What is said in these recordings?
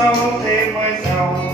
sâu thêm mây giàu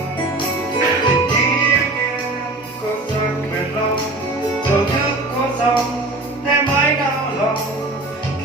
tình yêu em có giấc bền lâu dầu nước có sông thêm mãi đau lòng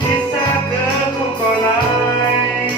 khi xa cớ không còn ai.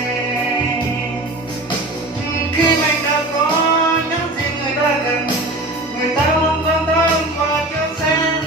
Khi mình đã có những gì người ta cần, người ta không quan tâm và cho xem.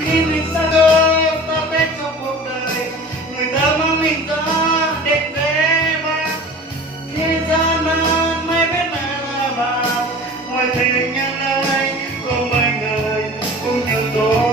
Khi mình xa cơ ta biết trong cuộc đời, người ta mang mình ra để mà khi gian nan mới biết là vào ngoài tình nhân ơi có mấy người cũng như tôi.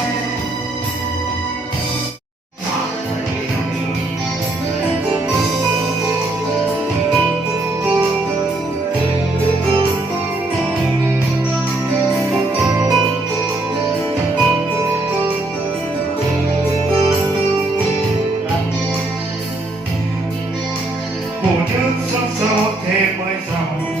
Hồ nước sóng sâu thêm mây dòng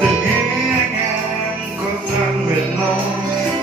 tình ý anh em có gian nguyện lâu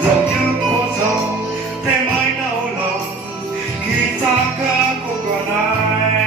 dẫu như có sâu thêm mãi đau lòng khi xa cơ không còn ai.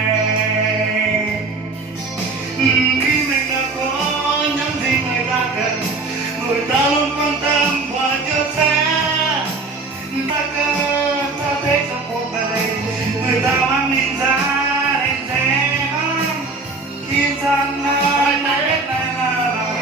Khi mình đã có những gì người ta cần, người ta luôn quan tâm và chia sẻ. Ta cơ ta thấy trong cuộc đời, người ta mang mình ra gian nan mới biết đây là bảo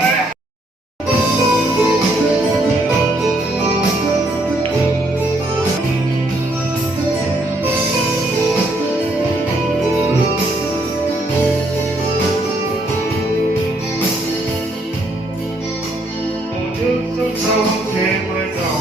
hồ nước sông sâu thêm mây giàu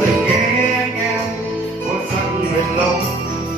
tình nghĩa anh em có rằng bền lâu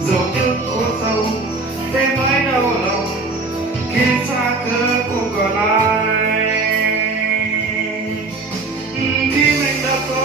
dầu nước có sâu thêm mãi đau lòng khi xa cơ không còn ai. Khi mình đã có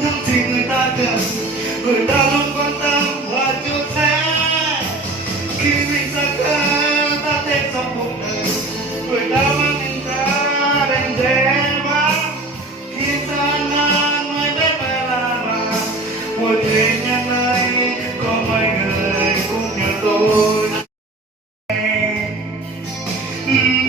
những gì người ta cần, người ta luôn quan tâm và chia sẻ. Khi mình xa cơ ta thêm trong cuộc đời, người ta mang mình ra đành dễ vắng. Khi gian nan mới biết phải là mà một thuyền nhân ơi có mấy người cũng như tôi.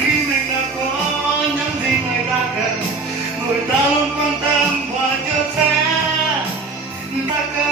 Khi mình đã có những gì người ta cần, người ta luôn quan tâm và chia sẻ. Ta cơ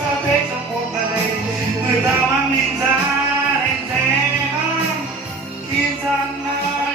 ta thấy trong cuộc đời, người ta mang mình ra để dễ vắng khi gian nan.